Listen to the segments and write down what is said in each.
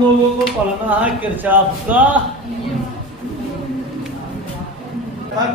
हम लोगों को पढ़ना है किरचॉफ का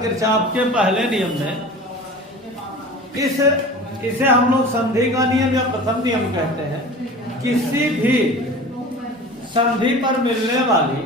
किरचॉफ के पहले नियम में इसे हम लोग संधि का नियम या प्रथम नियम कहते हैं। किसी भी संधि पर मिलने वाली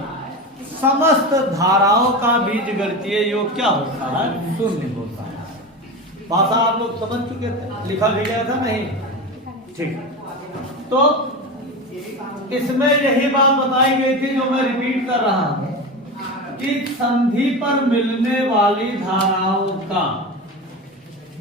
समस्त धाराओं का बीजगणितीय योग क्या होता है? शून्य होता है। भाषा आप लोग समझ चुके थे, लिखा भी गया था नहीं? ठीक। तो इसमें यही बात बताई गई थी जो मैं रिपीट कर रहा हूं कि संधि पर मिलने वाली धाराओं का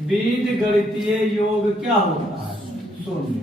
बीजगणितीय योग क्या होता है? शून्य।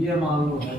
ये मान लो है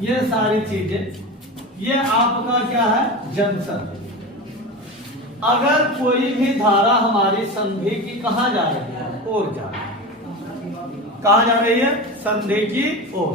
ये सारी चीजें, ये आपका क्या है? जंक्शन। अगर कोई भी धारा हमारी संधि की कहाँ जा रही है? ओर जा रही है। कहाँ जा रही है? संधि की ओर।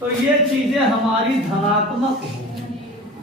तो ये चीजें हमारी धनात्मक हो।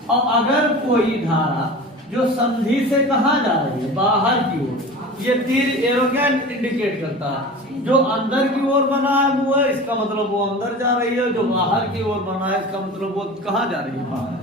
और अगर कोई धारा जो संधि से कहाँ जा रही है? बाहर की ओर। ये तीर एरो क्या इंडिकेट करता है? जो अंदर की ओर बना है वो है, इसका मतलब वो अंदर जा रही है। जो बाहर की ओर बना है इसका मतलब वो कहाँ जा रही है? बाहर।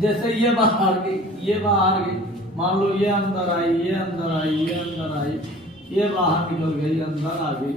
जैसे ये बाहर गई, ये बाहर गई, मान लो ये अंदर आई, ये अंदर आई, ये अंदर आई, ये बाहर निकल गई, अंदर आ गई,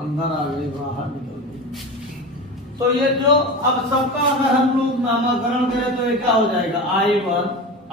अंदर आ गई, बाहर निकल गई। तो ये जो अब सबका अगर हम लोग नामकरण करें तो ये क्या हो जाएगा? I1,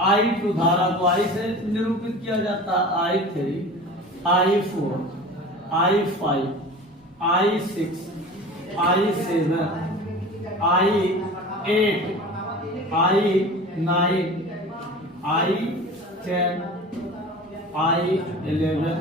I2 धारा को I से निरूपित किया जाता है, I3, I4, I5, I6, I7, I8, I9, I10, I11।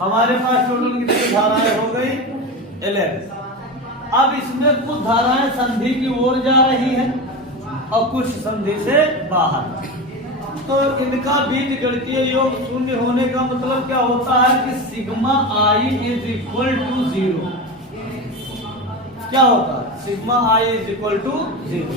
हमारे पास टोटल कितनी धाराएं हो गई? 11। अब इसमें कुछ धाराएं संधि की ओर जा रही है और कुछ संधि से बाहर। तो इनका बीजगणितीय योग शून्य होने का मतलब क्या होता है कि sigma I is equal to 0। क्या होता है? Sigma I is equal to 0।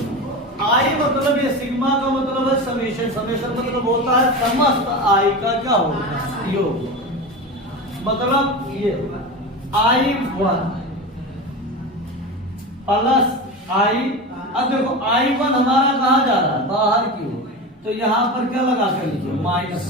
I मतलब ये सिग्मा का मतलब है समेशन। समेशन मतलब होता है समस्त आई का क्या होगा? योग। मतलब ये I1 प्लस आई। अब देखो I1 हमारा कहाँ जा रहा है? बाहर की ओर। तो यहाँ पर क्या लगा कर लीजिए? माइनस।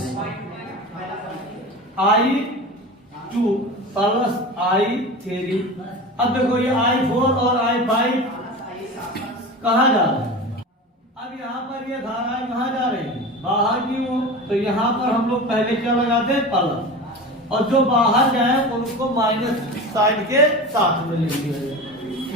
I2 plus I3। अब देखो ये I4 और I5 कहाँ जा रहे हैं? अब यहाँ पर ये धाराएं कहाँ जा रही हैं? बाहर की ओर। तो यहाँ पर हम लोग पहले क्या लगाते हैं? प्लस। और जो बाहर जाए उनको माइनस साइड के साथ में लिखिए।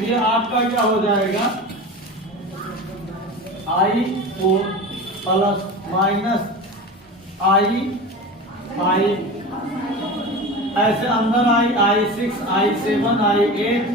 ये आपका क्या हो जाएगा? I4 प्लस माइनस I5, ऐसे अंदर I6, I7, I8,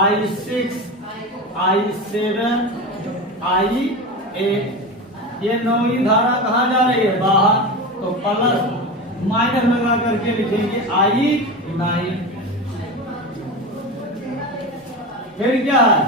I6, I7, I8। ये नौवीं धारा कहाँ जा रही है? बाहर। तो प्लस माइनस लगा करके लिखेंगे I9। फिर क्या है?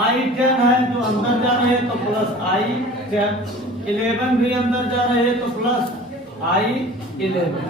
I10 है जो अंदर जा रहे हैं तो प्लस I10। 11 भी अंदर जा रहे हैं तो plus I11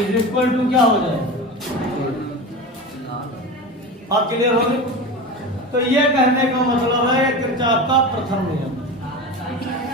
is equal to क्या हो जाएगा? आप क्लियर हो गए? तो ये कहने का मतलब है ये किरचॉफ का प्रथम नियम।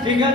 ठीक है।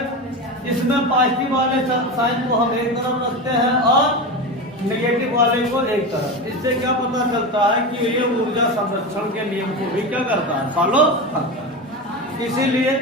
इसमें पॉजिटिव वाले साइन को हम एक तरफ रखते हैं और नेगेटिव वाले को एक तरफ। इससे क्या पता चलता है कि ये ऊर्जा संरक्षण के नियम को भी क्या करता है? फॉलो करता है। इसीलिए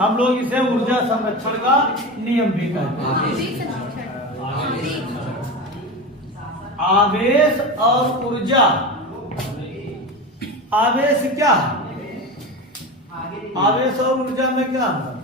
हम लोग इसे ऊर्जा संरक्षण का नियम भी कहते हैं। आवेश और ऊर्जा। आवेश क्या है? आवेश और ऊर्जा में क्या अंतर?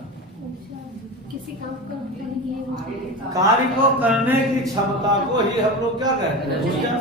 कार्य को करने की क्षमता को ही हम लोग क्या कहते हैं? ऊर्जा।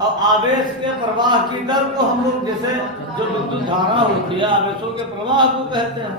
अब आवेश के प्रवाह की दर को हम लोग जैसे जो विद्युत धारा होती है आवेशों के प्रवाह को कहते हैं।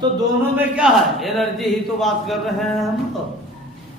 तो दोनों में क्या है? एनर्जी ही तो बात कर रहे हैं हम तो।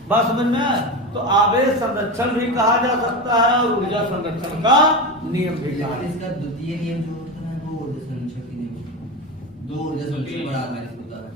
बात समझ में आया? तो आवेश संरक्षण भी कहा जा सकता है और ऊर्जा संरक्षण का नियम भी कहा। इसका द्वितीय नियम जो होता है वो ऊर्जा संरक्षण के नियम। दो ऊर्जा संरक्षण बड़ा आधारित होता है।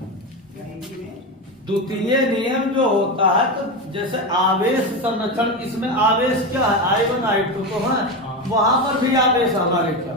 द्वितीय नियम जो होता है, तो जैसे आवेश संरक्षण, इसमें आवेश क्या है, I1 I2 तो है, वहां पर भी आवेश हमारे क्या,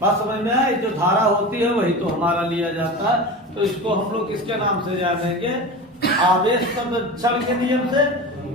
बात समझ में आए। जो धारा होती है वही तो हमारा लिया जाता है, तो इसको हम लोग किसके नाम से जानेंगे, आवेश संरक्षण के नियम से।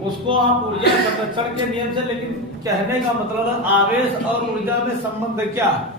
उसको आप ऊर्जा संरक्षण के नियम से, लेकिन कहने का मतलब है आवेश और ऊर्जा में संबंध क्या है।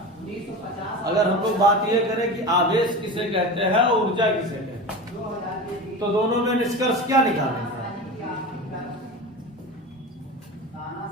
अगर हम लोग बात ये करें कि आवेश किसे कहते हैं और ऊर्जा किसे कहते हैं, तो दोनों में निष्कर्ष क्या निकालेंगे,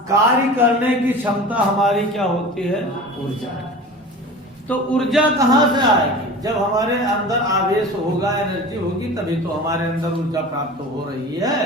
कार्य करने की क्षमता हमारी क्या होती है, ऊर्जा। तो ऊर्जा कहाँ से आएगी, जब हमारे अंदर आवेश होगा, एनर्जी होगी, तभी तो हमारे अंदर ऊर्जा प्राप्त हो रही है।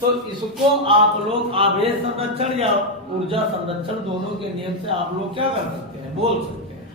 तो इसको आप लोग आवेश संरक्षण या ऊर्जा संरक्षण दोनों के नियम से आप लोग क्या कर सकते हैं, बोल सकते हैं।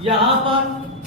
यहाँ पर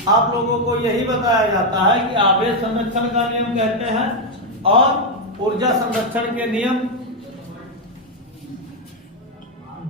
आप लोगों को यही बताया जाता है कि आवेश संरक्षण का नियम कहते हैं और ऊर्जा संरक्षण के नियम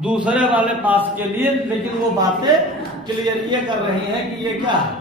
दूसरे वाले पास के लिए, लेकिन वो बातें क्लियर ये कर रही हैं कि ये क्या है,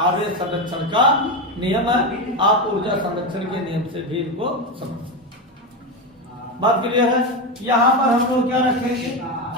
आवेश संरक्षण का नियम है। आप ऊर्जा संरक्षण के नियम से भी इनको समझ, बात क्लियर है। यहाँ पर हम लोग क्या रखेंगे,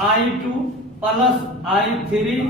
I2 plus I3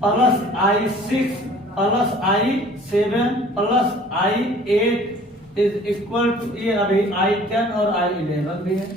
plus I6 plus I7 plus I8 is equal to, ये अभी I10 और I11 भी है,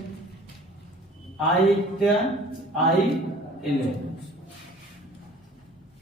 I10 I11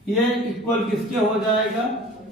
ये इक्वल किसके हो जाएगा,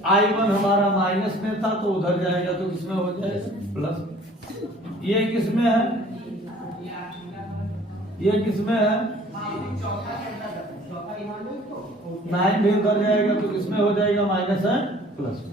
I1 हमारा माइनस में था तो उधर जाएगा तो किसमें हो जाएगा, प्लस। ये किसमें है, ये किसमें है, 9 भी उधर जाएगा तो किसमें हो जाएगा, माइनस है प्लस।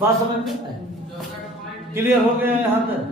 बात समझ में क्लियर हो गया यहाँ तक।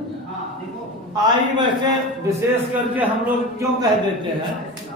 आई वैसे विशेष करके हम लोग क्यों कह देते हैं,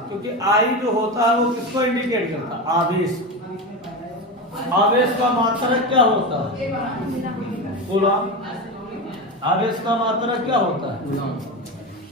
क्योंकि आई जो होता है वो किसको इंडिकेट करता है, आवेश। आवेश का मात्रक क्या होता है, कूलम। आवेश का मात्रक क्या होता है,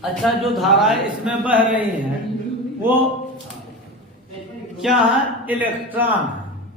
अच्छा जो धाराएं इसमें बह रही हैं वो क्या है, इलेक्ट्रॉन।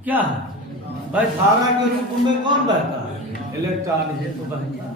क्या है भाई, धारा के रूप में कौन बहता है, इलेक्ट्रॉन है तो बहता है,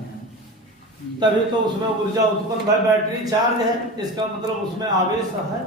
तभी तो उसमें ऊर्जा उत्पन्न भाई, बैटरी चार्ज है, इसका मतलब उसमें आवेश है,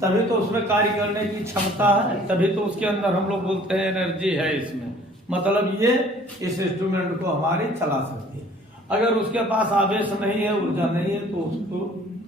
तभी तो उसमें कार्य करने की क्षमता है, तभी तो उसके अंदर हम लोग बोलते हैं एनर्जी है इसमें, मतलब ये इस इंस्ट्रूमेंट को हमारी चला सकती है। अगर उसके पास आवेश नहीं है, ऊर्जा नहीं है, तो उसको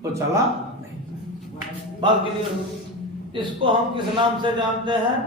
तो चला नहीं। बात क्लियर हो। इसको हम किस नाम से जानते हैं,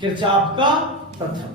किरचॉफ का प्रथम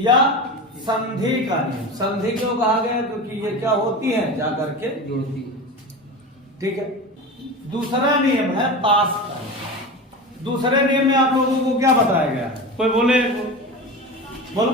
या संधि का नियम। संधि क्यों कहा गया, क्योंकि ये क्या होती है, जाकर के जोड़ती है। ठीक है, दूसरा नियम है पास का। दूसरे नियम में आप लोगों को क्या बताया गया, कोई बोले, बोलो।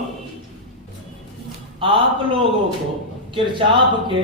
आप लोगों को किरचॉफ के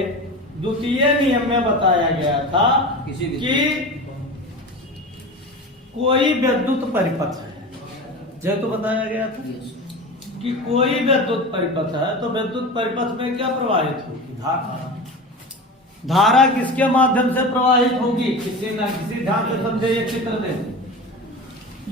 द्वितीय नियम में बताया गया था कि कोई विद्युत परिपथ है, जय तो बताया गया था कि कोई विद्युत परिपथ है, तो विद्युत परिपथ में क्या प्रवाहित होगी, धारा। धारा किसके माध्यम से प्रवाहित होगी, किसी ना किसी, ध्यान से समझे, ये चित्र दे।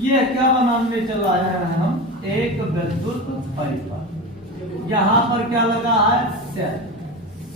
ये क्या बनाने चल आए हैं हम, एक विद्युत परिपथ। यहाँ पर क्या लगा है, सेल।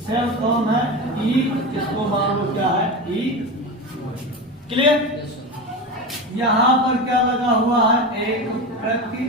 सेल कौन है, ई, इसको मान लो क्या है, ई। क्लियर। यहाँ पर क्या लगा हुआ है, एक प्रति,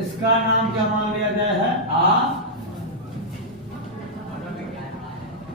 इसका नाम क्या मान लिया जाए है, आ।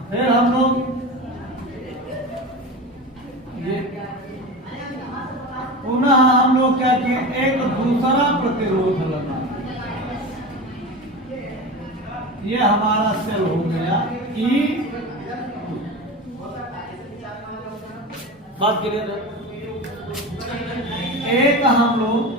फिर हम लोग ये पुनः हम लोग क्या किए, एक दूसरा प्रतिरोध लगा, ये हमारा सेल हो गया ई। बात क्लियर है। एक हम लोग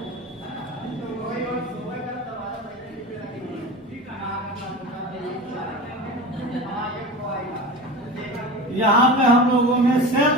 यहाँ पे हम लोगों ने सेल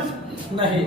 नहीं,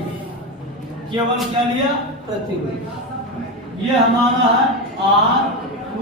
केवल क्या लिया, प्रतिरोध। ये हमारा है R2,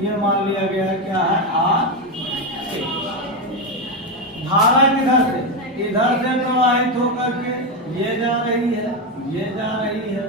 ये मान लिया गया है क्या है, R। धारा किधर से, इधर से प्रवाहित होकर के ये जा रही है, ये जा रही है,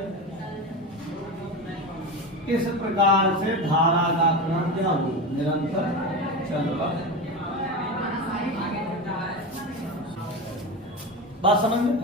इस प्रकार से धारा का क्रम क्या हो निरंतर चल रहा है। बात समझ में,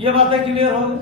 ये बातें क्लियर हो गई।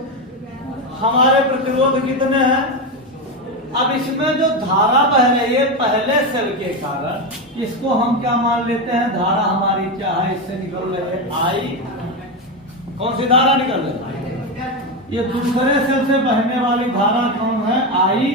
हमारे प्रतिरोध कितने हैं? अब इसमें जो धारा बह रही है पहले सेल के कारण, इसको हम क्या मान लेते हैं? धारा हमारी क्या है? इससे निकल रही है आई। कौन सी धारा निकल रही है? ये दूसरे सेल से बहने वाली धारा कौन है? आई।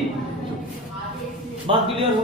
बात क्लियर हो?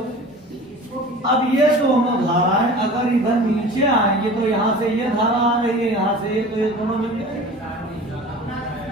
अब ये दोनों धाराएं अगर इधर नीचे आएंगे तो यहाँ से ये धारा आ रही है, यहाँ से ये, तो ये दोनों मिल जाएंगे।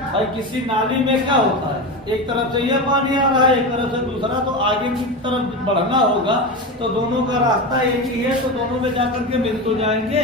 भाई किसी नाली में क्या होता है? एक तरफ से ये पानी आ रहा है, एक तरफ से दूसरा, तो आगे की तरफ बढ़ना होगा तो दोनों का रास्ता एक ही है, तो दोनों में जाकर के मिल तो जाएंगे।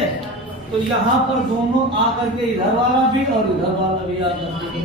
तो यहाँ पर दोनों आकर के इधर वाला भी और इधर वाला भी आ जाते हैं।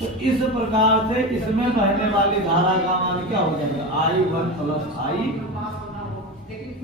तो इस प्रकार से इसमें बहने वाली धारा का मान क्या हो जाएगा? I1 प्लस आई।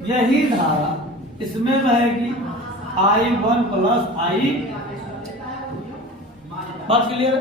यही धारा इसमें बहेगी I1 प्लस आई। बात क्लियर है?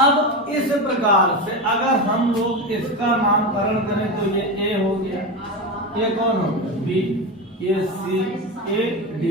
अब इस प्रकार से अगर हम लोग इसका नामकरण करें तो ये A हो गया, ये कौन हो गया? B, ये C, A D,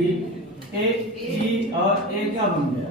A E और A क्या बन गया?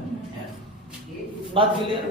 बात क्लियर?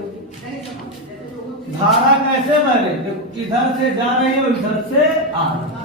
धारा कैसे बह रही? देखो इधर से जा रही है, इधर से आ रही है,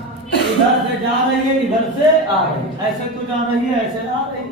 इधर से जा रही है, इधर से आ रही है, ऐसे तो जा रही है, ऐसे आ रही है।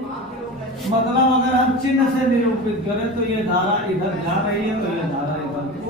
मतलब अगर हम चिन्ह से निरूपित करें तो ये धारा इधर जा रही है, तो ये धारा इधर को,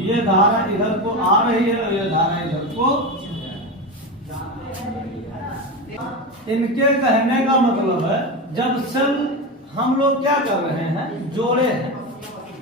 ये धारा इधर को आ रही है और ये धारा इधर को। इनके कहने का मतलब है जब सेल हम लोग क्या कर रहे हैं? जोड़े हैं,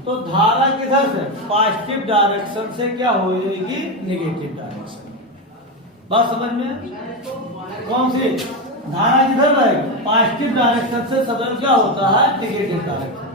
तो धारा किधर से? पॉजिटिव डायरेक्शन से क्या होगी? Negative direction. बात समझ में? कौन सी धारा किधर रहेगी? पॉजिटिव डायरेक्शन से सदैव क्या होता है? Negative direction.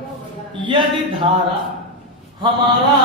यदि धारा हमारा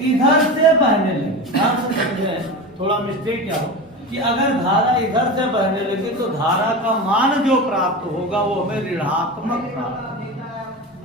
इधर से बहने लगे, थोड़ा मिस्टेक क्या हो कि अगर धारा इधर से बहने लगे तो धारा का मान जो प्राप्त होगा वो हमें ऋणात्मक प्राप्त होगा।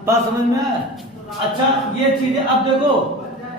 बात समझ में है? अच्छा ये चीजें अब देखो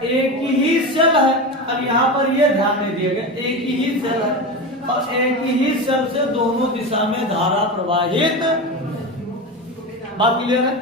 एक ही सेल है, अब यहाँ पर ये ध्यान नहीं दिया गया, एक ही सेल है और एक ही सेल से दोनों दिशा में धारा प्रवाहित। बात क्लियर है?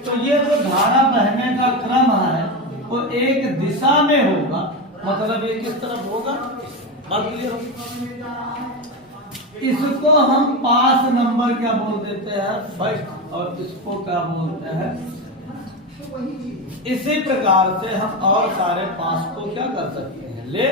तो ये जो धारा बहने का क्रम है वो एक दिशा में होगा, मतलब ये किस तरफ होगा? बात क्लियर हो? इसको हम पास नंबर क्या बोल देते हैं? फर्स्ट। और इसको क्या बोलते हैं? इसी प्रकार से हम और सारे पास को क्या कर सकते हैं? ले।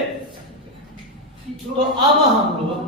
तो अब हम लोग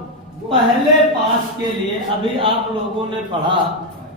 पहले पास के लिए अभी आप लोगों ने पढ़ा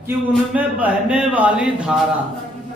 कि उनमें बहने वाली धारा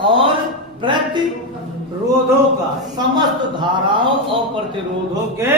और प्रतिरोधों का, समस्त धाराओं और प्रतिरोधों के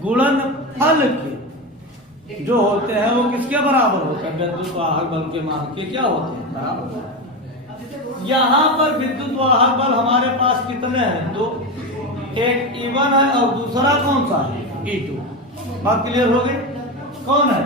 गुणनफल के जो होते हैं वो किसके बराबर होते हैं? विद्युत वाहक बल के मान के क्या होते हैं? बराबर। यहाँ पर विद्युत वाहक बल हमारे पास कितने हैं? दो, एक E1 है और दूसरा कौन सा है? E2। बात क्लियर हो गई? कौन है?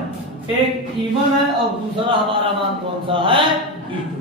एक E1 है और दूसरा हमारा मान कौन सा है? E2।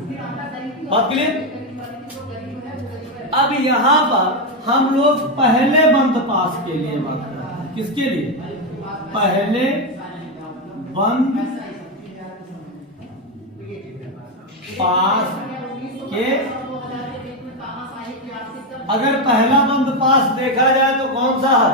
बात क्लियर? अब यहाँ पर हम लोग पहले बंद पास के लिए बात कर रहे हैं। किसके लिए? पहले बंद पास के। अगर पहला बंद पास देखा जाए तो कौन सा है?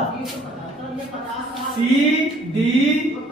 CDFE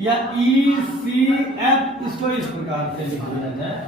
या ECF, इसको इस प्रकार से लिख दिया जाए।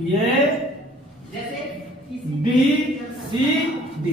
ये BCD,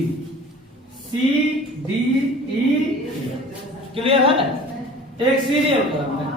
CDE। क्लियर है? एक सीरियल क्रम है,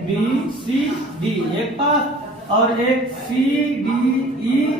ABCD एक पास और एक CDEF।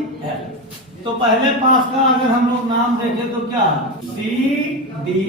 तो पहले पास का अगर हम लोग नाम देखें तो क्या? CDE।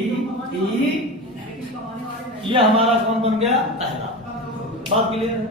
ये हमारा कौन बन गया? पहला। बात क्लियर है।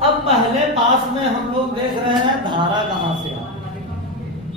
अब पहले पास में हम लोग देख रहे हैं धारा कहां से आ,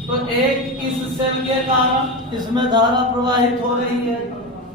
तो एक इस सेल के कारण इसमें धारा प्रवाहित हो रही है,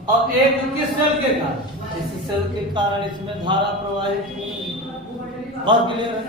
और एक किस सेल के कारण, इस सेल के कारण इसमें धारा प्रवाहित हो रही है। बात क्लियर है।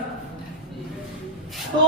तो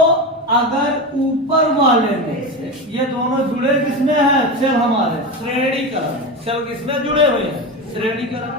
अगर ऊपर वाले में से ये दोनों जुड़े किसमें है, सेल हमारे श्रेणीकरण, सेल किसमें जुड़े हुए हैं, श्रेणीकरण।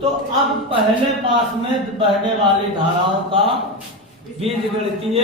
तो अब पहले पास में बहने वाली धाराओं का बीजगणितीय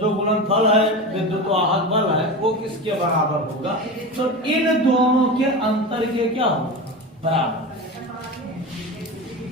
जो गुणनफल है, विद्युत वाहक बल है, वो किसके बराबर होगा, तो इन दोनों के अंतर के क्या होगा, बराबर।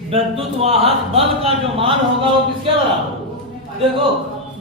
विद्युत वाहक बल का जो मान होगा वो किसके बराबर होगा। देखो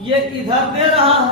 ये इधर दे रहा है,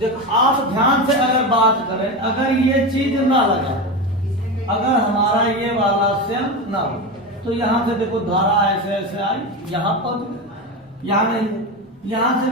जब आप ध्यान से अगर बात करें, अगर ये चीज ना लगा, अगर हमारा ये वाला सेल ना हो, तो यहाँ से देखो धारा ऐसे ऐसे आई, यहाँ पहुंच, यहाँ नहीं, यहाँ से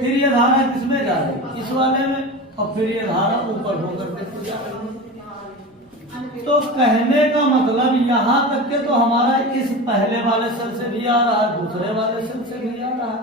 फिर ये धारा किसमें जा रही है, इस वाले में, और फिर ये धारा ऊपर होकर के जा रही है। तो कहने का मतलब यहाँ तक के तो हमारा इस पहले वाले सेल से भी आ रहा है, दूसरे वाले सेल से भी आ रहा है।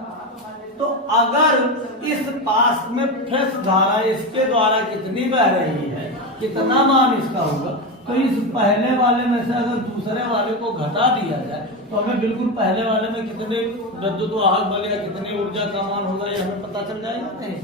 तो अगर इस पास में फ्रेश धारा इसके द्वारा कितनी बह रही है, कितना मान इसका होगा, तो इस पहले वाले में से अगर दूसरे वाले को घटा दिया जाए तो हमें बिल्कुल पहले वाले में कितने विद्युत वाहक बल या कितनी ऊर्जा का मान होगा ये हमें पता चल जाएगा नहीं।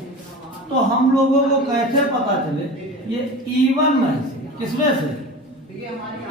तो हम लोगों को कैसे पता चले, ये E1 में से किसमें से,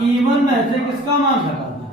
E1 में से किसका मान घटा दिया,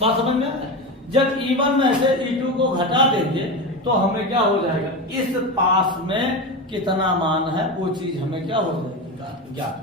बात समझ में आया। जब E1 में से E2 को घटा देंगे तो हमें क्या हो जाएगा, इस पास में कितना मान है वो चीज हमें क्या हो जाएगी, ज्ञात।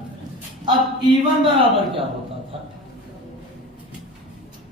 अब E1 बराबर क्या होता था,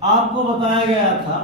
आपको बताया गया था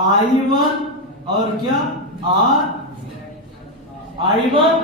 I1 और क्या I1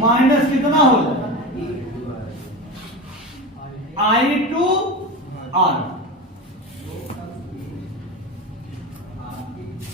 माइनस कितना हो जाए I2 R।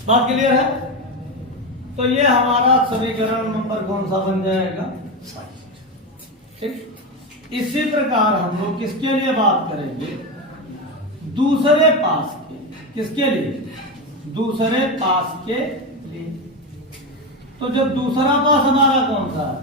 बात क्लियर है। तो ये हमारा समीकरण नंबर कौन सा बन जाएगा, ठीक। इसी प्रकार हम लोग किसके लिए बात करेंगे, दूसरे पास के, किसके लिए, दूसरे पास के लिए। तो जब दूसरा पास हमारा कौन सा है,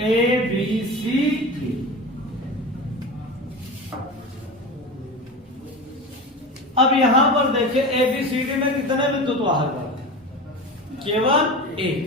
A B C D। अब यहां पर देखिए ABCD में कितने विद्युत वाहक बल, केवल एक,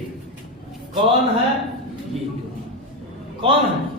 कौन है, ये कौन है।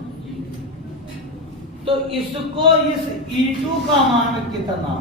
तो इसको इस E2 का मान कितना,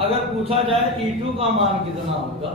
अगर पूछा जाए E2 का मान कितना होगा,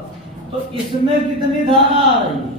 तो इसमें कितनी धारा आ रही है,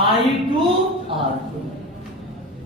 I2 R2,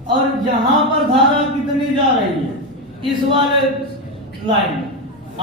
और यहां पर धारा कितनी जा रही है, इस वाले लाइन में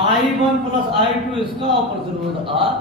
I1 प्लस I2 इसका, और प्रतिरोध R।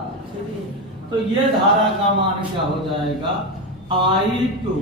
तो ये धारा का मान क्या हो जाएगा, I2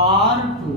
R2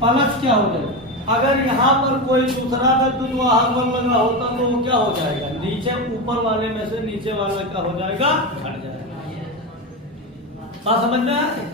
प्लस क्या हो जाएगा, अगर यहाँ पर कोई दूसरा विद्युत वाहक बल लगा होता तो वो क्या हो जाएगा, नीचे ऊपर वाले में से नीचे वाला क्या हो जाएगा, घट जाएगा। बात समझ में आए।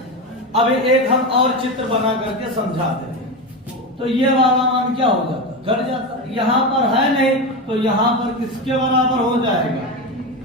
अभी एक हम और चित्र बना करके समझा देते हैं। तो ये वाला मान क्या हो जाता, घट जाता, यहाँ पर है नहीं, तो यहाँ पर किसके बराबर हो जाएगा,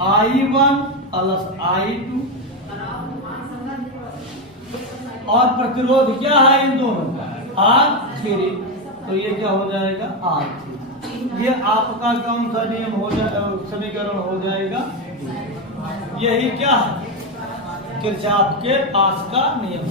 I1 प्लस I2, और प्रतिरोध क्या है इन दोनों का, R3। तो ये क्या हो जाएगा, R3। ये आपका कौन सा नियम हो जाएगा, समीकरण हो जाएगा, यही क्या है, किरचॉफ के पास का नियम।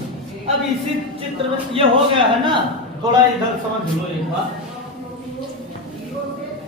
अब इसी चित्र में ये हो गया है ना, थोड़ा इधर समझ लो एक बात,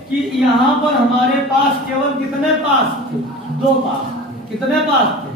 कि यहाँ पर हमारे पास केवल कितने पास थे, दो पास, कितने पास थे,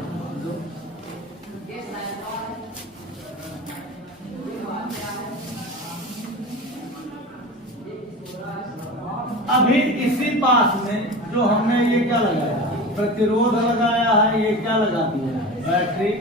अभी इसी पास में जो हमने ये क्या लगाया, प्रतिरोध लगाया है, ये क्या लगा दिया है, बैटरी,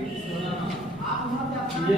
ये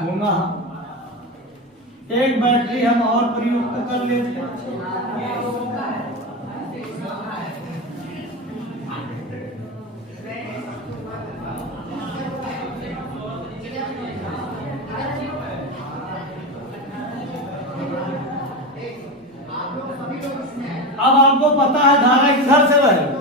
होना, एक बैटरी हम और प्रयुक्त कर लेते हैं। आपको पता है धारा किधर से बहेगी,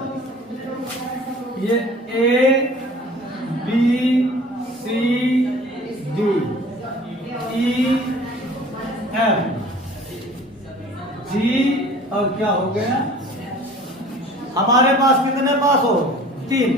ये A B C D E F G, और क्या हो गया, हमारे पास कितने पास हो, 3।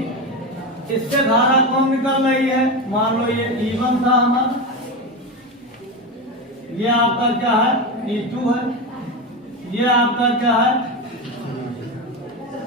इससे धारा कौन निकल रही है, मान लो ये E1 था हमारा, ये आपका क्या है E2 है, ये आपका क्या है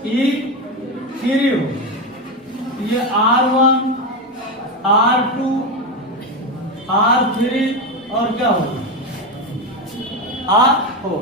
E3 हो, ये R1 R2 R3 और क्या हो R4।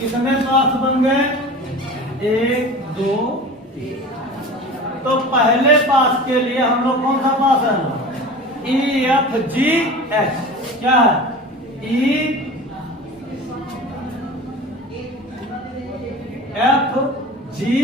कितने पास बन गए, 1 2 3। तो पहले पास के लिए हम लोग कौन सा पास है, ई एफ जी एच, क्या है ई एफ जी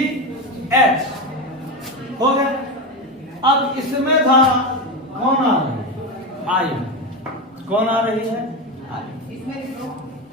एच हो गया। अब इसमें धारा कौन आ रही है, आई, कौन आ रही है, आई।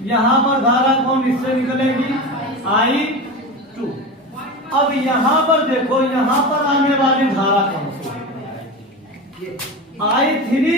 यहां पर धारा कौन इससे निकलेगी, I2। अब यहां पर देखो, यहां पर आने वाली धारा कौन सी, I3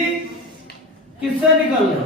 किससे निकल रही,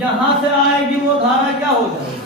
यहां से आएगी वो धारा क्या हो जाएगी,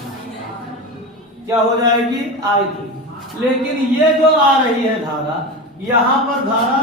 क्या हो जाएगी I3। लेकिन ये जो आ रही है धारा, यहां पर धारा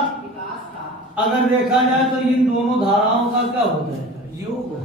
अगर देखा जाए तो इन दोनों धाराओं का क्या हो जाएगा, योग हो।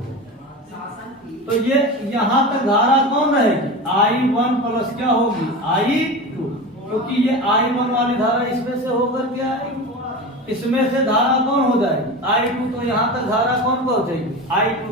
तो ये यहां तक धारा कौन रहेगी, I1 प्लस क्या होगी I2, क्योंकि ये I1 वाली धारा इसमें से होकर के आएगी, इसमें से धारा कौन हो जाएगी I2, तो यहाँ तक धारा कौन पहुंचेगी I2।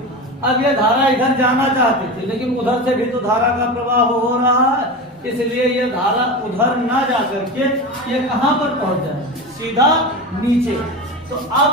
अब ये धारा इधर जाना चाहते थे, लेकिन उधर से भी तो धारा का प्रवाह हो रहा है, इसलिए ये धारा उधर ना जा करके ये कहां पर पहुंच जाए, सीधा नीचे। तो अब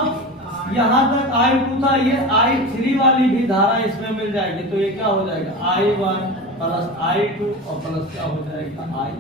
यहाँ तक I2 था, ये I3 वाली भी धारा इसमें मिल जाएगी, तो ये क्या हो जाएगा I1 प्लस I2 और प्लस क्या हो जाएगा I।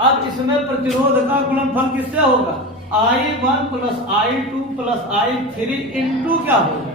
अब इसमें प्रतिरोध का गुणनफल किससे होगा, I1 plus I2 plus I3 into क्या होगा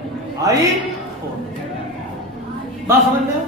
I4। बात समझ में,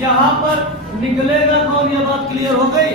यहाँ पर निकलेगा कौन, ये बात क्लियर हो गई।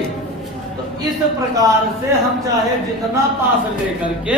तो इस प्रकार से हम चाहे जितना पास लेकर के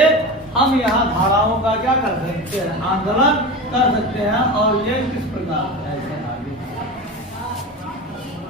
हम यहाँ धाराओं का क्या कर सकते हैं, आंदोलन कर सकते हैं, और ये किस प्रकार से ऐसे आगे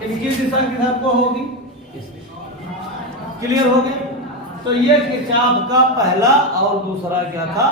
इनकी दिशा किधर को होगी, क्लियर हो गया। तो ये किरचॉफ का पहला और दूसरा क्या था।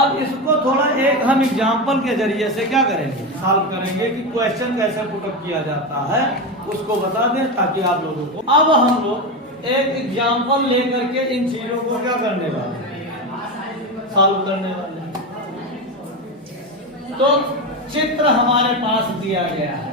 अब इसको थोड़ा एक हम एग्जाम्पल के जरिए से क्या करेंगे, सॉल्व करेंगे कि क्वेश्चन कैसे पुटअप किया जाता है उसको बता दें, ताकि आप लोगों को। अब हम लोग एक एग्जाम्पल लेकर के इन चीजों को क्या करने वाले, सॉल्व करने वाले। तो चित्र हमारे पास दिया गया है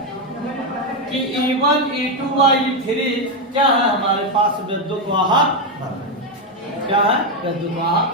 कि E1 E2 व E3 क्या है हमारे पास, विद्युत वाहक, क्या है विद्युत वाहक,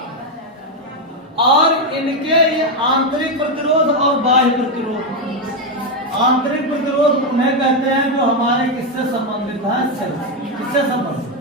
और इनके ये आंतरिक प्रतिरोध और बाह्य प्रतिरोध। आंतरिक प्रतिरोध उन्हें कहते हैं जो हमारे किससे संबंधित है, सेल, किससे संबंधित,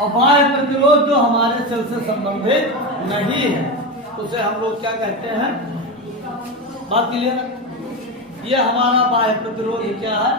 और बाह्य प्रतिरोध जो हमारे सेल से संबंधित नहीं है उसे हम लोग क्या कहते हैं, बात क्लियर है। ये हमारा बाह्य प्रतिरोध क्या है,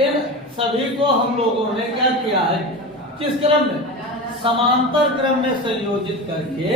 इन सभी को हम लोगों ने क्या किया है, किस क्रम में, समांतर क्रम में संयोजित करके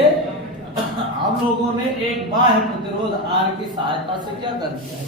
हम लोगों ने एक बाह्य प्रतिरोध R की सहायता से क्या कर दिया है।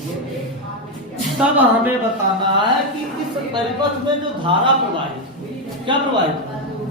तब हमें बताना है कि इस परिपथ में जो धारा प्रवाहित हुई, क्या प्रवाहित हुई,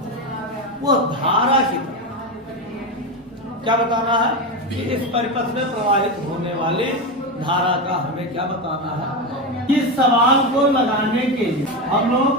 वो धारा की क्या बताना है कि इस परिपथ में प्रवाहित होने वाली धारा का हमें क्या बताना है। इस सवाल को लगाने के लिए हम लोग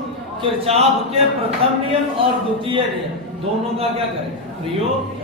किरचॉफ के प्रथम नियम और द्वितीय नियम दोनों का क्या करें, प्रयोग।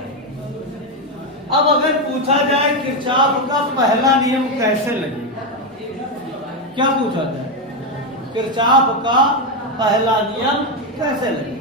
अब अगर पूछा जाए किरचॉफ का पहला नियम कैसे लगे, क्या पूछा जाए, किरचॉफ का पहला नियम कैसे लगे,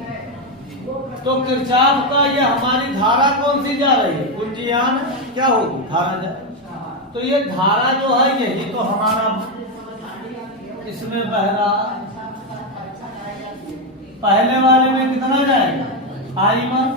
तो किरचॉफ का ये हमारी धारा कौन सी जा रही है, कुंजियान क्या होगी, धारा जा। तो ये धारा जो है यही तो हमारा इसमें बह रहा, पहले वाले में कितना जाएगा I1,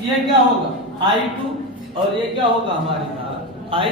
ये क्या होगा I2, और ये क्या होगा हमारी धारा I,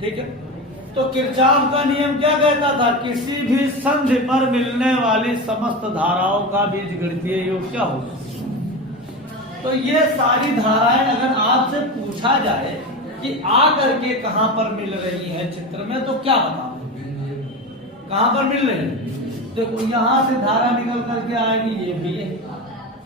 ठीक है। तो किरचॉफ का नियम क्या कहता था? किसी भी संधि पर मिलने वाली समस्त धाराओं का बीजगणितीय योग क्या होगा? तो ये सारी धाराएं अगर आपसे पूछा जाए कि आ करके कहां पर मिल रही है चित्र में, तो क्या बताओगे? कहां पर मिल रही है? देखो यहां से धारा निकल करके आएगी, ये भी है,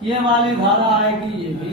ये वाली धारा आएगी, ये भी,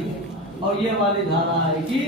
और ये वाली धारा आएगी।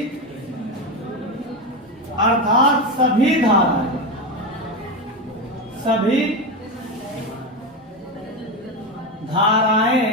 अर्थात सभी धाराएं, सभी धाराएं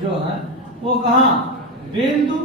जो है वो कहां? बिंदु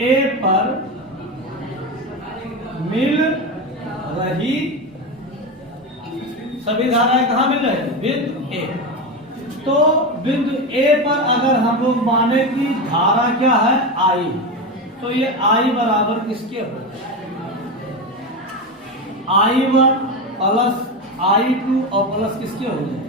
ए पर मिल रही। सभी धाराएं कहां मिल रही है? बिंदु ए। तो बिंदु ए पर अगर हम लोग माने कि धारा क्या है? आई, तो ये आई बराबर किसके हो? I1 प्लस I2 और प्लस किसके हो जाए?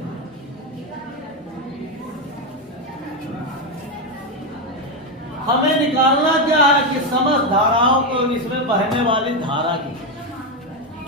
हमें निकालना क्या है कि समस्त धाराओं को इसमें बहने वाली धारा की,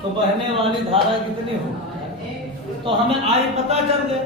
तो बहने वाली धारा कितनी हो? तो हमें आई पता चल गए।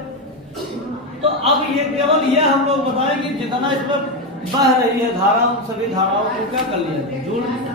तो अब ये केवल ये हम लोग बताएं कि जितना इसमें बह रही है धारा, उन सभी धाराओं को क्या कर लिया? जोड़ लिया,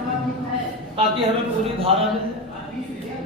ताकि हमें पूरी धारा मिल जाए।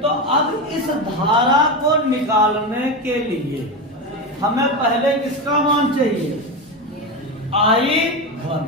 तो अब इस धारा को निकालने के लिए हमें पहले किसका मान चाहिए? I1,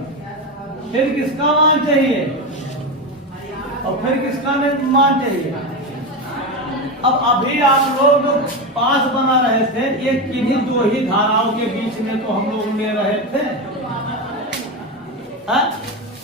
फिर किसका मान चाहिए? और फिर किसका मान चाहिए? अब अभी आप लोग पास बना रहे थे, ये किन्हीं दो ही धाराओं के बीच में तो हम लोग ले रहे थे, है?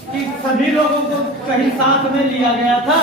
कि सभी लोगों को कहीं साथ में लिया गया था।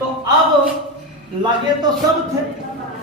तो अब लगे तो सब थे,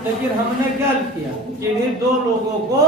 लेकिन हमने क्या किया? इन्हीं दो लोगों को,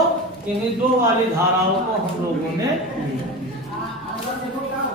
इन्हीं दो वाली धाराओं को हम लोगों ने लिया।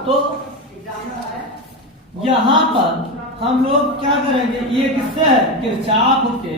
तो यहां पर हम लोग क्या करेंगे? ये किससे है? किरचॉफ के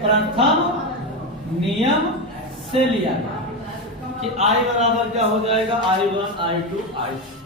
प्रथम नियम से लिया गया कि I बराबर क्या हो जाएगा? I1 I2 I3।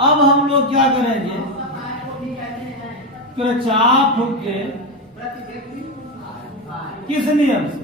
अब हम लोग क्या करेंगे? किरचॉफ के किस नियम से?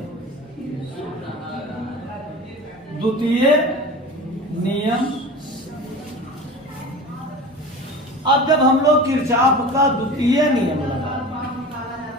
द्वितीय नियम। अब जब हम लोग किरचॉफ का द्वितीय नियम लगा,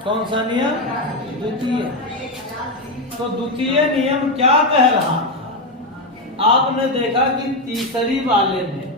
कौन सा नियम? द्वितीय। तो द्वितीय नियम क्या कह रहा था? आपने देखा कि तीसरी वाले में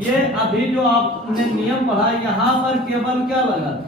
ये अभी जो आपने नियम पढ़ा, यहां पर केवल क्या लगा था?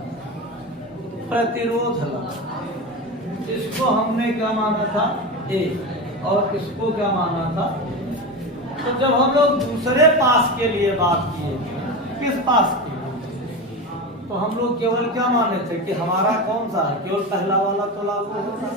प्रतिरोध लगा। इसको हमने क्या माना था? ए, और इसको क्या माना था? तो जब हम लोग दूसरे पास के लिए बात किए, किस पास के? तो हम लोग केवल क्या माने थे कि हमारा कौन सा है? केवल पहला वाला तो लागू होता।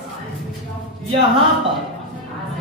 यहां पर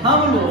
हम लोग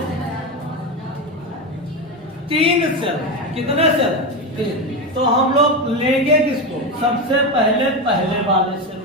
3 सेल, कितने सेल? 3। तो हम लोग लेंगे किसको? सबसे पहले पहले वाले सेल।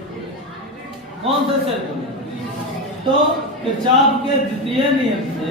कौन से सेल को? तो किरचॉफ के द्वितीय नियम से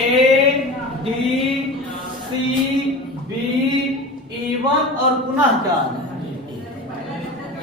A, D, C, B, E1 और पुनः क्या है?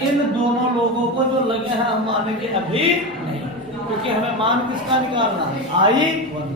इन दोनों लोगों को जो लगे हैं हम मानेंगे अभी नहीं, क्योंकि हमें मान किसका निकालना है? I1।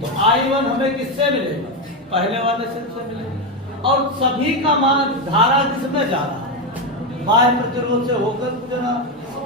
तो I1 हमें किससे मिलेगा? पहले वाले सेल से मिलेगा। और सभी का मान धारा किसमें जा रहा है? बाह्य प्रतिरोध से होकर गुजरा।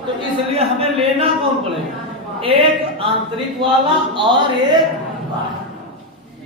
तो इसलिए हमें लेना कौन पड़ेगा? एक आंतरिक वाला और एक बाह्य।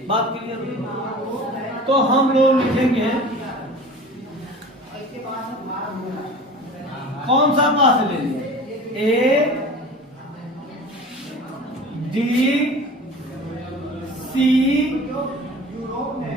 बात क्लियर? तो हम लोग लिखेंगे कौन सा पास लेंगे? A, D, C,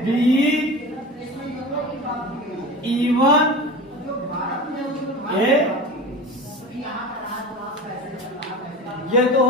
B, E1, A। ये तो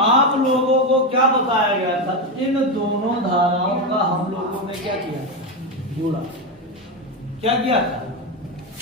आप लोगों को क्या बताया गया था? इन दोनों धाराओं का हम लोगों ने क्या किया? गुणा। क्या किया था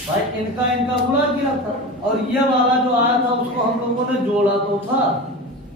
भाई? इनका गुणा किया था। और ये वाला जो आया था उसको हम लोगों ने जोड़ा तो था,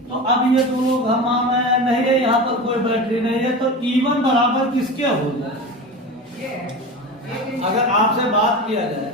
तो अब ये दो लोग हम मान रहे हैं नहीं है, यहाँ पर कोई बैटरी नहीं है, तो E1 बराबर किसके हो जाए? अगर आपसे बात किया जाए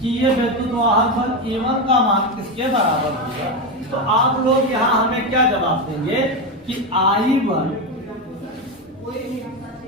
कि ये विद्युत वाहक पर E1 का मान किसके बराबर होगा, तो आप लोग यहाँ हमें क्या जवाब देंगे कि I1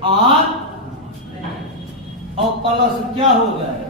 R और प्लस क्या हो जाए,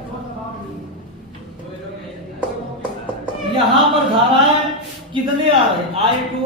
यहाँ पर धाराएं कितनी आ रही? I2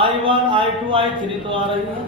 I1 I2 I3 तो आ रही है।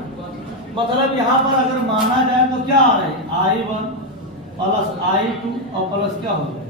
मतलब यहाँ पर अगर माना जाए तो क्या आ रही? I1 प्लस I2 और प्लस क्या हो जाए,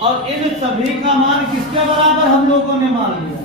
और इन सभी का मान किसके बराबर हम लोगों ने मान लिया?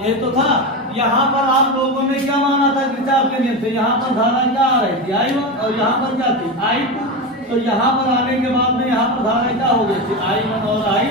ये तो था। यहाँ पर आप लोगों ने क्या माना था किताब के नियम से? यहाँ पर धारा क्या आ रही थी? I1 और यहाँ पर क्या थी? I2। तो यहाँ पर आने के बाद में यहाँ पर धारा क्या हो गई थी? I1 और I।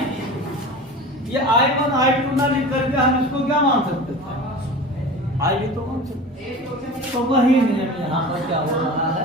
ये I1 I2 ना लिख करके हम इसको क्या मान सकते थे? I भी तो मान सकते। तो वही नियम यहाँ पर क्या हो रहा है?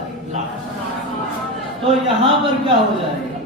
तो यहाँ पर क्या हो जाएगा?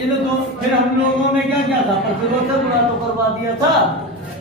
इन दो फिर हम लोगों ने क्या किया था? प्रतिरोध से गुणा तो करवा दिया था।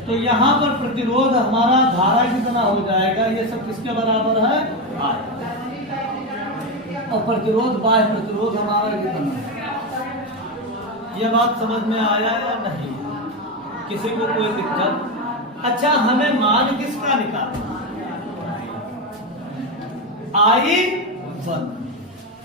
तो यहाँ पर प्रतिरोध हमारा धारा कितना हो जाएगा? ये सब किसके बराबर है? I। और प्रतिरोध बाह्य प्रतिरोध हमारा कितना है? ये बात समझ में आया या नहीं? किसी को कोई दिक्कत? अच्छा, हमें मान किसका निकालना? I1।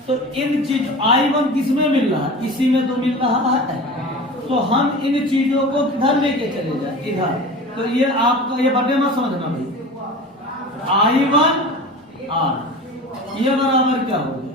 तो इन चीज I1 किसमें मिल रहा है? इसी में तो मिल रहा है। तो हम इन चीजों को किधर लेके चले जाए? इधर। तो ये आपका ये बड़े मत समझना भाई। I1 R ये बराबर क्या हो जाएगा?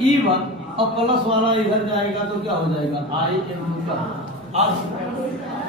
E1 और प्लस वाला इधर जाएगा तो क्या हो जाएगा? I into का R।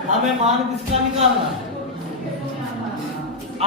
हमें मान किसका निकालना है?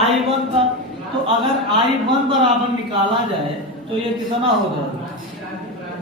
I1 का। तो अगर I1 बराबर निकाला जाए तो ये कितना हो जाएगा?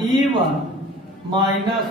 E1 माइनस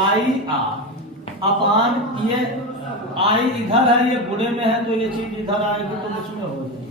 IR अपान ये I इधर है, ये गुणे में है, तो ये चीज इधर आएगी तो इसमें हो जाएगी।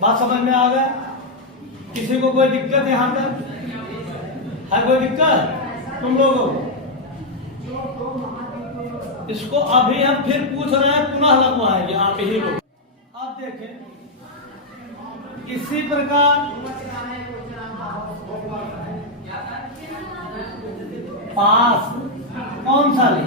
बात समझ में आ गया? किसी को कोई दिक्कत यहाँ तक है? कोई दिक्कत तुम लोगों को? इसको अभी हम फिर पूछ रहे हैं, पुनः लगवाएंगे आप ही लोग। आप देखें इसी प्रकार पास कौन सा ले?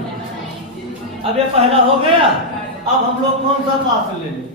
अब ये पहला हो गया। अब हम लोग कौन सा पास ले लें?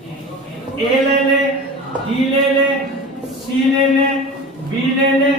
ए ले ले, डी ले ले, सी ले ले, बी ले ले,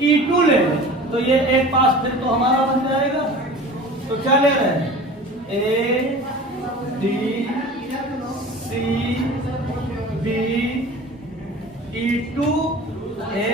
E2 ले ले। तो ये एक पास फिर तो हमारा बन जाएगा। तो क्या ले रहे हैं? A D C B E2 A.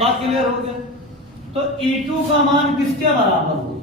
बात क्लियर हो गया? तो E2 का मान किसके बराबर होगा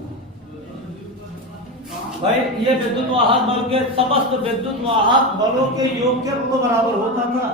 भाई? ये विद्युत वाहक बल के समस्त विद्युत वाहक बलों के योग के रूप बराबर होता था।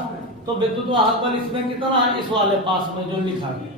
तो विद्युत वाहक बल इसमें कितना है? इस वाले पास में जो लिखा गया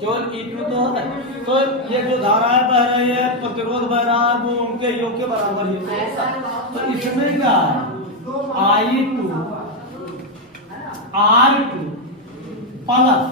केवल E2 तो होता है। तो ये जो धाराएं बह रही है, प्रतिरोध बह रहा है, वो उनके योग के बराबर ही होता है। तो इसमें क्या है? I2 R2 plus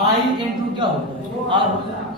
I into क्या होगा? R हो जाएगा।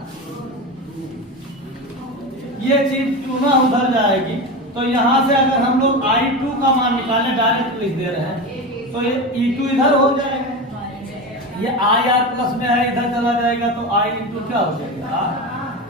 ये चीज क्यों ना उधर जाएगी? तो यहाँ से अगर हम लोग I2 का मान निकाले, डायरेक्ट लिख दे रहे हैं, तो ये E2 इधर हो जाएगा। ये IR प्लस में है, इधर चला जाएगा तो I इंटू क्या हो जाएगा?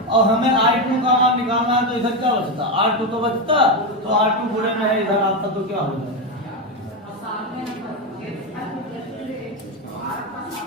और हमें I2 का मान निकालना है, तो इधर क्या बचता? R2 तो बचता। तो R2 बुरे में है, इधर आता तो क्या हो जाएगा?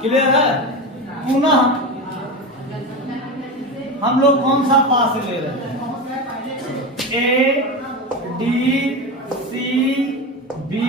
क्लियर है? पुनः हम लोग कौन सा पास ले रहे हैं? A D C B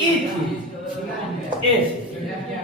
E3 A.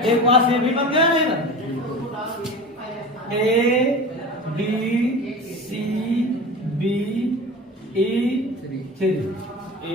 एक पास ये भी बन गया नहीं ना? A D C B E3 A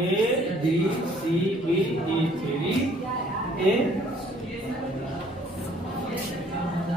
D C B E3 A.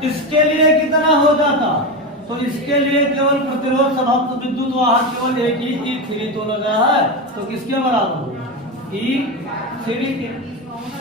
इसके लिए कितना हो जाता? तो इसके लिए केवल प्रतिरोध समाप्त विद्युत वाहक केवल एक ही E3 तो लगा है, तो किसके बराबर होगा? E3 के।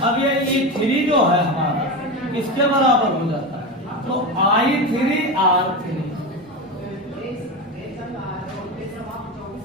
अब ये E3 जो है हमारा किसके बराबर हो जाता है? तो I3 R3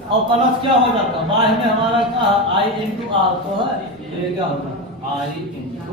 और प्लस क्या हो जाता है, बाह्य में हमारा क्या है, आई इंटू आर तो है, ये क्या होगा आई इंटू।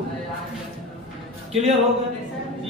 क्लियर हो गया।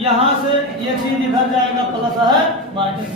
यहाँ से ये चीज इधर जाएगा, प्लस है माइनस।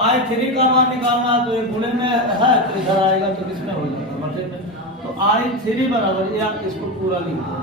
आई थ्री का मान निकालना है तो ये गुणे में है तो इधर आएगा तो किसमें हो जाएगा, बटे में। तो आई थ्री बराबर, ये आप इसको पूरा लिख दो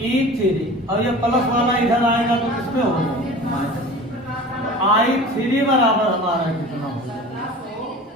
ई थ्री, और ये प्लस वाला इधर आएगा तो किसमें हो जाएगा माइनस। आई थ्री बराबर हमारा कितना हो जाएगा,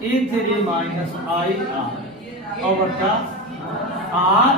ई थ्री माइनस आई आर और बटा आर।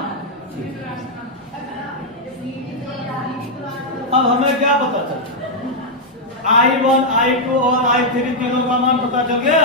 अब हमें क्या पता चला, आई वन आई टू और आई थ्री तीनों का मान पता चल गया।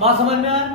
बात समझ में आए।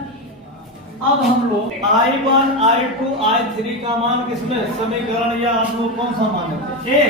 अब हम लोग I1, I2, I3 का मान किसमें, समीकरण या हम लोग कौन सा मान लेते हैं,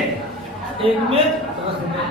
एक में रख दें।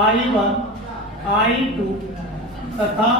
I1, I2 तथा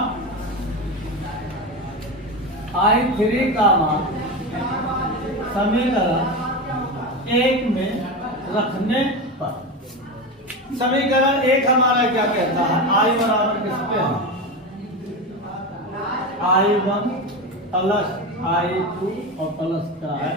I3 का मान समीकरण एक में रखने पर, समीकरण एक हमारा क्या कहता है, I बराबर किस पे है, I1 प्लस I2 और प्लस क्या है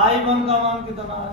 I1 का मान कितना है,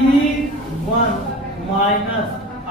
E1 माइनस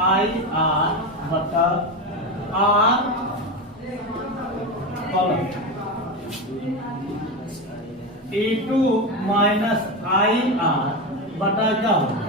IR बटा R plus E2 minus IR बटा क्या होगा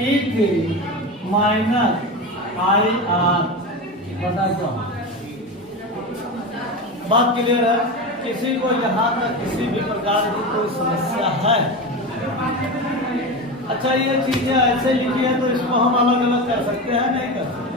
E3 माइनस IR बता क्या। बात क्लियर है। किसी को यहाँ तक किसी भी प्रकार की कोई समस्या है, अच्छा ये चीजें ऐसे लिखी है तो इसको हम अलग अलग कर सकते हैं, नहीं कर सकते।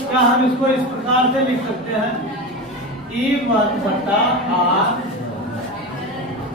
क्या हम इसको इस प्रकार से लिख सकते हैं, E1 बटा R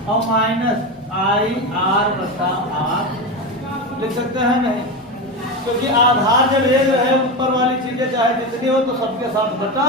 और माइनस IR बटा R लिख सकते हैं, नहीं, क्योंकि आधार जब एक रहे ऊपर वाली चीजें चाहे जितनी हो तो सबके साथ बटा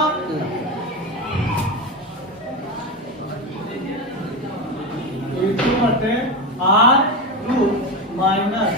E2 बटे R2 माइनस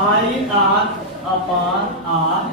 IR अपान R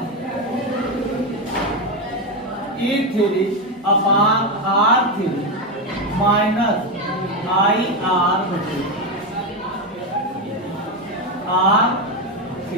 E3 अपान R3 माइनस IR बटे R3।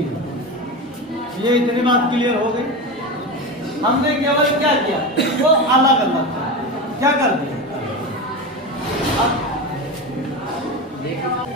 ये इतनी बात क्लियर हो गई। हमने केवल क्या किया, वो अलग अलग क्या कर दिया। अब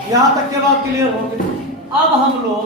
यहां तक के बात क्लियर हो गई। अब हम लोग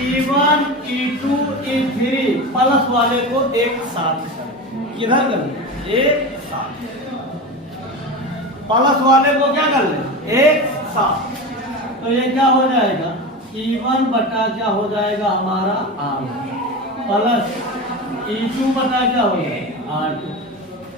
E1, E2, E3 प्लस वाले को एक साथ किधर कर ले, एक साथ प्लस वाले को क्या कर ले, एक साथ। तो ये क्या हो जाएगा, E1 बटा क्या हो जाएगा हमारा R प्लस E2 बटा क्या हो जाएगा R2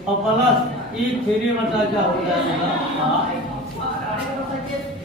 और प्लस E3 बटा क्या हो जाएगा R।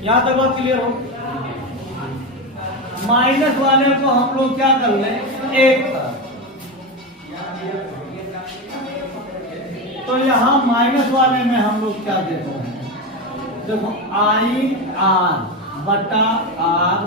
यहाँ तक बात क्लियर हो। माइनस वाले को हम लोग क्या कर लें, एक तरफ। तो यहाँ माइनस वाले में हम लोग क्या देते हैं, देखो IR बटा R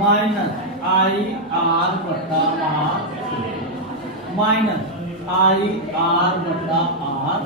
माइनस IR बटा R माइनस IR बटा R।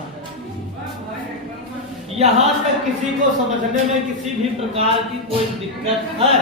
यहाँ तक किसी को समझने में किसी भी प्रकार की कोई दिक्कत है?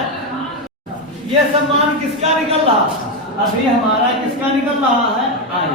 ये सब मान किसका निकल रहा है, अभी हमारा किसका निकल रहा है, I।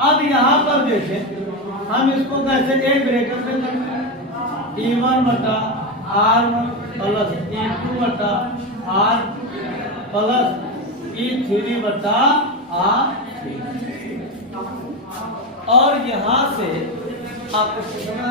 अब यहाँ पर देखें, हम इसको कैसे एक ब्रैकेट में करते हैं, E1 बटा R1 प्लस E2 बटा R प्लस E3 बटा R। और यहाँ से आपको पूछना,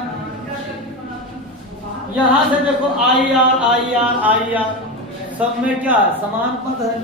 यहाँ से देखो IR सब में क्या है, समान पद है।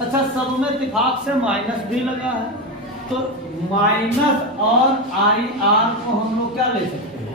अच्छा, सब में इत्तेफाक से माइनस भी लगा है, तो माइनस और IR को हम लोग क्या ले सकते हैं,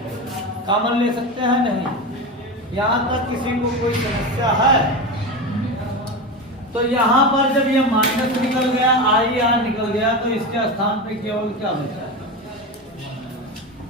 कॉमन ले सकते हैं, नहीं। यहाँ तक किसी को कोई समस्या है तो यहाँ पर जब ये माइनस निकल गया आई आर निकल गया तो इसके स्थान पे केवल क्या बचा?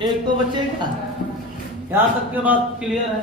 एक तो बचेगा। यहाँ तक के बात क्लियर है।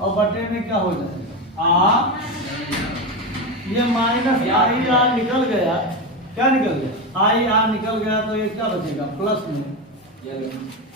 और बटे में क्या हो जाएगा? आर, ये माइनस आई आर निकल गया। क्या निकल गया? आई आर निकल गया तो ये क्या बचेगा? प्लस में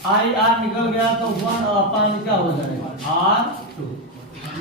आई आर निकल गया तो 1 अपान क्या हो जाएगा? R two.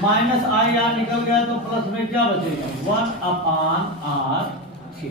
Minus I R निकल गया तो प्लस में क्या बचेगा? 1 अपान आर थ्री।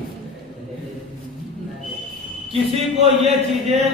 किसी को ये चीजें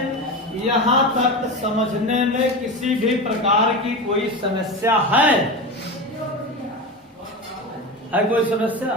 यहां तक समझने में किसी भी प्रकार की कोई समस्या है कोई समस्या?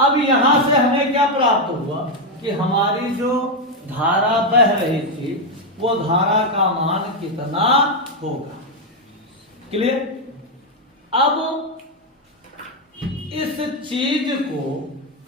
अब यहां से हमें क्या प्राप्त हुआ कि हमारी जो धारा बह रही थी वो धारा का मान कितना होगा? क्लियर? अब इस चीज को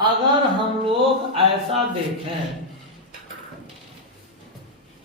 अगर हम लोग ऐसा देखें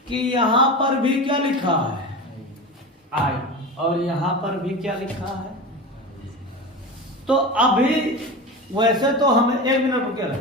कि यहां पर भी क्या लिखा है? आई, और यहां पर भी क्या लिखा है? तो अभी वैसे तो हमें, एक मिनट रुके रहे,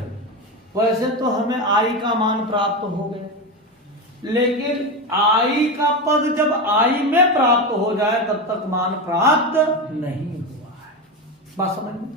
वैसे तो हमें आई का मान प्राप्त हो गया, लेकिन आई का पद जब आई में प्राप्त हो जाए तब तक मान प्राप्त नहीं हुआ है। बात समझ में?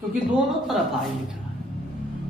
क्योंकि दोनों तरफ आई लिखा है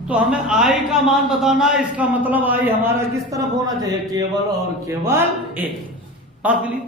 तो हमें आई का मान बताना है। इसका मतलब आई हमारा किस तरफ होना चाहिए? केवल और केवल एक। बात क्लियर?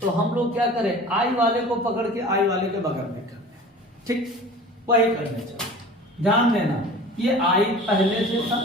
तो हम लोग क्या करें? आई वाले को पकड़ के आई वाले के बगल में करते हैं। ठीक, वही करने चाहिए। ध्यान देना, ये आई पहले से था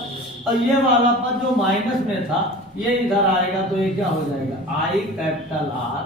और ये वाला पद जो माइनस में था ये इधर आएगा तो ये क्या हो जाएगा? आई कैपिटल आर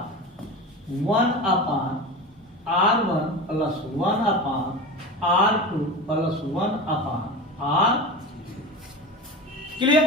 1 अपान R1 प्लस 1 अपान R2 प्लस 1 अपान R। क्लियर?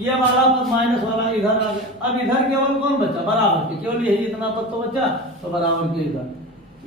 ये वाला पद माइनस वाला इधर आ गया। अब इधर केवल कौन बचा? बराबर के, केवल यही इतना पद तो बचा, तो बराबर के इधर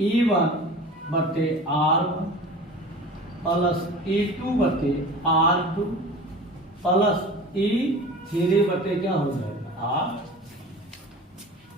E1 बटे R1 प्लस E2 बटे R2 प्लस E3 बटे क्या हो जाएगा? R।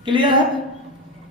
क्लियर है?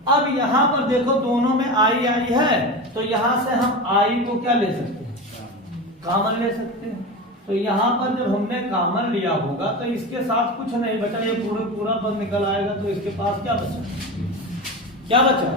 अब यहां पर देखो दोनों में आई आई है तो यहां से हम आई को क्या ले सकते हैं? कॉमन ले सकते हैं। तो यहां पर जब हमने कॉमन लिया होगा तो इसके साथ कुछ नहीं बचा, ये पूरा पद निकल आएगा तो इसके पास क्या बचा? क्या बचा?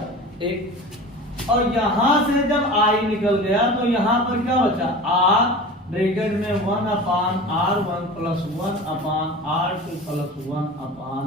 एक। और यहां से जब आई निकल गया तो यहां पर क्या बचा? आर ब्रैकेट में 1 अपान R1 प्लस 1 अपान R2 प्लस 1 अपान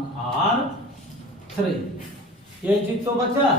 R3। ये चीज तो बचा।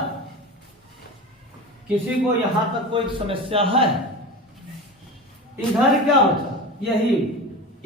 किसी को यहां तक कोई समस्या है? इधर क्या बचा? यही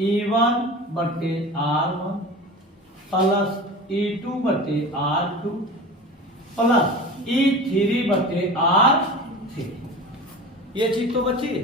E1 बटे R1 प्लस E2 बटे R2 प्लस E3 बटे R3। ये चीज तो बची।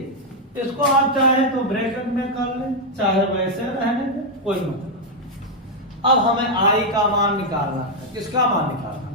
इसको आप चाहे तो ब्रैकेट में कर ले, चाहे वैसे रहने दे, कोई मतलब। अब हमें आई का मान निकालना है। किसका मान निकालना है?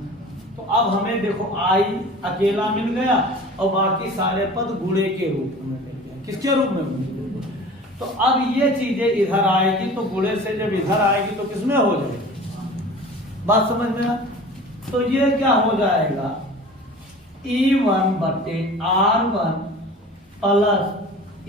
तो अब हमें देखो आई अकेला मिल गया और बाकी सारे पद गुणे के रूप में मिल गया। किसके रूप में मिल गया? तो अब ये चीजें इधर आएगी तो गुणे से जब इधर आएगी तो किसमें हो जाएगी? बात समझ में आ? तो ये क्या हो जाएगा? E1 बटे R1 प्लस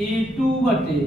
E2 बटे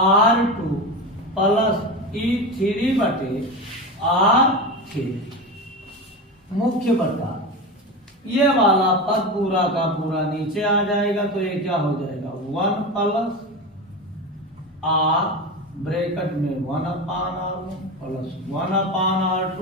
R2 प्लस E3 बटे R3 मुख्य बटा ये वाला पद पूरा का पूरा नीचे आ जाएगा तो ये क्या हो जाएगा? 1 प्लस R ब्रैकेट में 1 अपान R1 प्लस 1 अपान R2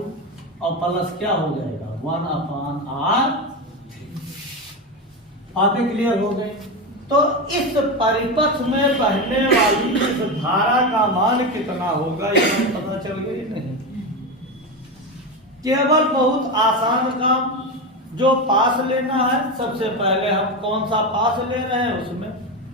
और प्लस क्या हो जाएगा? 1 अपान R3। बातें क्लियर हो गई? तो इस परिपथ में बहने वाली इस धारा का मान कितना होगा ये पता चल गई? नहीं। केवल बहुत आसान काम, जो पास लेना है सबसे पहले हम कौन सा पास ले रहे हैं उसमें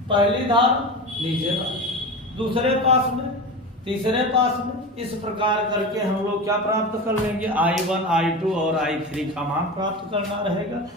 पहली धारा नीचे धारा, दूसरे पास में, तीसरे पास में, इस प्रकार करके हम लोग क्या प्राप्त कर लेंगे? I1, I2 और I3 का मान प्राप्त करना रहेगा।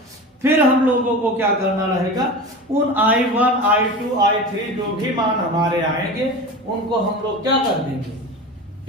फिर हम लोगों को क्या करना रहेगा? उन I1, I2, I3 जो भी मान हमारे आएंगे उनको हम लोग क्या कर देंगे?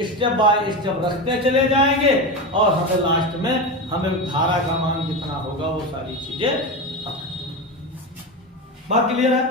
स्टेप बाय स्टेप रखते चले जाएंगे और हमें लास्ट में हमें धारा का मान कितना होगा वो सारी चीजें। बात क्लियर है?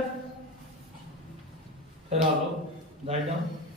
फिर आप लोग राइट डाउन।